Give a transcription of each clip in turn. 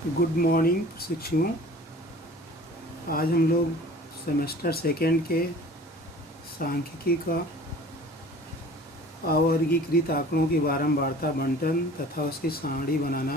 Good morning शिक्षकों। आज हम लोग सेमेस्टर सेकेंड के सांख्यिकी का अवर्गीकृत आंकड़ों की बारंबारता बंटन तथा उसकी सारणी बनाना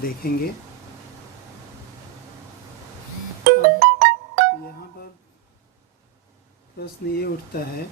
देखेंगे। अब यहाँ पर प्रश्न ये उठता है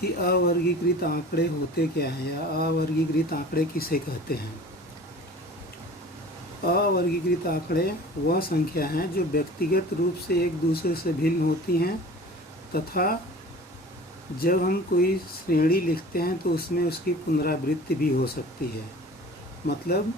कि अवर्गीकृत आंकड़े होते क्या हैं या अवर्गीकृत आंकड़े किसे कहते हैं। अवर्गीकृत आंकड़े वह संख्या हैं जो व्यक्तिगत रूप से एक दूसरे से भिन्न होती हैं तथा जब हम कोई श्रेणी लिखते हैं तो उसमें उसकी पुनरावृत्ति भी हो सकती है। मतलब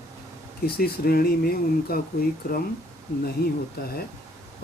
किसी श्रेणी में उनका कोई क्रम नहीं होता है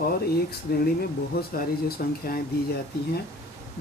और एक श्रेणी में बहुत सारी जो संख्याएं दी जाती हैं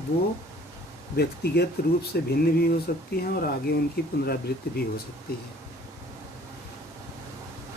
वो व्यक्तिगत रूप से भिन्न भी हो सकती हैं और आगे उनकी पुनरावृत्ति भी हो सकती है।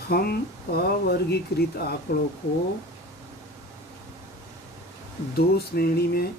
हम अवर्गीकृत आंकड़ों को दो श्रेणी में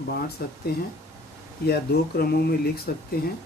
बांट सकते हैं या दो क्रमों में लिख सकते हैं।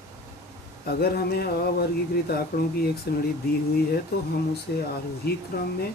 अगर हमें अवर्गीकृत आंकड़ों की एक श्रेणी दी हुई है तो हम उसे आरोही क्रम में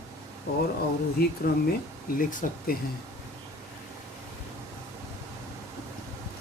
और अवरोही क्रम में लिख सकते हैं।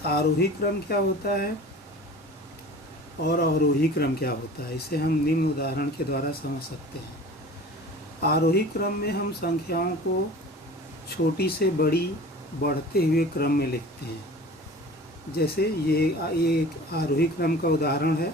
आरोही क्रम क्या होता है और अवरोही क्रम क्या होता है, इसे हम निम्न उदाहरण के द्वारा समझ सकते हैं। आरोही क्रम में हम संख्याओं को छोटी से बड़ी बढ़ते हुए क्रम में लिखते हैं। जैसे ये एक आरोही क्रम का उदाहरण है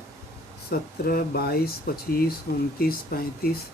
17, 22, 25, 29, 35,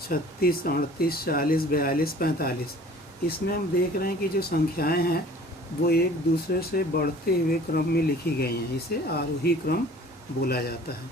36, 38, 40, 42, 45। इसमें हम देख रहे हैं कि जो संख्याएं हैं वो एक दूसरे से बढ़ते हुए क्रम में लिखी गई हैं। इसे आरोही क्रम बोला जाता है।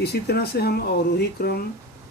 इसी तरह से हम अवरोही क्रम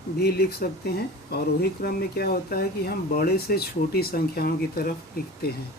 भी लिख सकते हैं। अवरोही क्रम में क्या होता है कि हम बड़े से छोटी संख्याओं की तरफ लिखते हैं।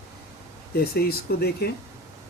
जैसे इसको देखें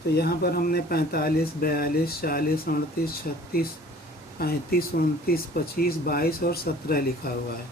तो यहाँ पर हमने 45, 42, 40, 38, 36, 35, 29, 25, 22 और 17 लिखा हुआ है।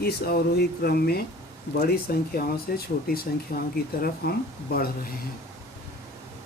इस अवरोही क्रम में बड़ी संख्याओं से छोटी संख्याओं की तरफ हम बढ़ रहे हैं।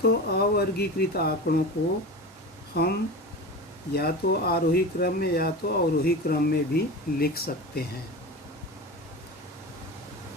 तो अवर्गीकृत आंकड़ों को हम या तो आरोही क्रम में या तो अवरोही क्रम में भी लिख सकते हैं।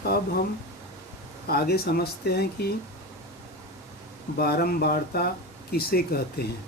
अब हम आगे समझते हैं कि बारंबारता किसे कहते हैं।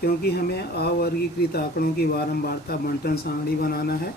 क्योंकि हमें अवर्गीकृत आंकड़ों की बारंबारता बंटन सारणी बनाना है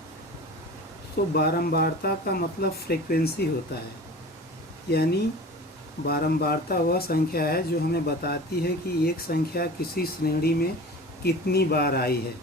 तो बारंबारता का मतलब फ्रीक्वेंसी होता है। यानी बारंबारता वह संख्या है जो हमें बताती है कि एक संख्या किसी श्रेणी में कितनी बार आई है।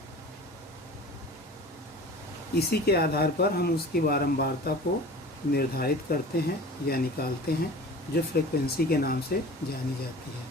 इसी के आधार पर हम उसकी बारंबारता को निर्धारित करते हैं या निकालते हैं, जो फ्रीक्वेंसी के नाम से जानी जाती है।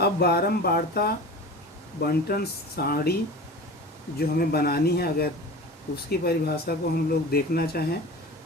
अब बारंबारता बंटन सारणी जो हमें बनानी है, अगर उसकी परिभाषा को हम लोग देखना चाहें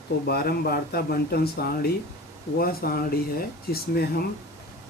तो बारंबारता बंटन सारणी वह सारणी है जिसमें हम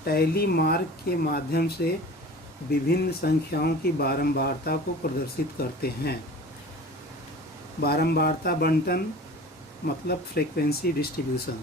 टैली मार्क के माध्यम से विभिन्न संख्याओं की बारंबारता को प्रदर्शित करते हैं। बारंबारता बंटन मतलब फ्रीक्वेंसी डिस्ट्रीब्यूशन।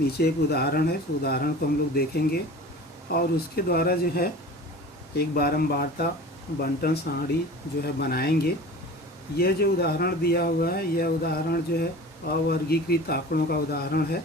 नीचे एक उदाहरण है, तो उदाहरण को हम लोग देखेंगे और उसके द्वारा जो है एक बारंबारता बंटन सारणी जो है बनाएंगे। यह जो उदाहरण दिया हुआ है यह उदाहरण जो है अवर्गीकृत आंकड़ों का उदाहरण है।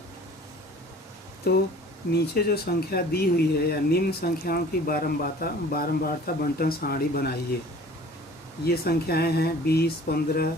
तो नीचे जो संख्या दी हुई है या निम्न संख्याओं की बारंबारता बंटन सारणी बनाइए। ये संख्याएं हैं 20, 15,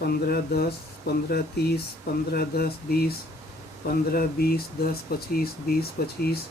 15, 10, 15, 30, 15, 10, 20, 15, 20, 10, 25, 20, 25,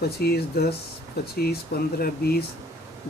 25, 10, 25, 15, 20,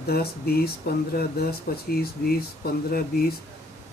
10, 20, 15, 10, 25, 20, 15, 20,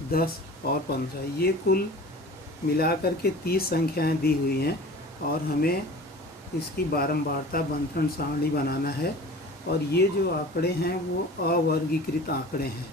10 और 15। ये कुल मिलाकर के 30 संख्याएं दी हुई हैं और हमें इसकी बारंबारता बंटन सारणी बनाना है। और ये जो आंकड़े हैं वो अवर्गीकृत आंकड़े हैं।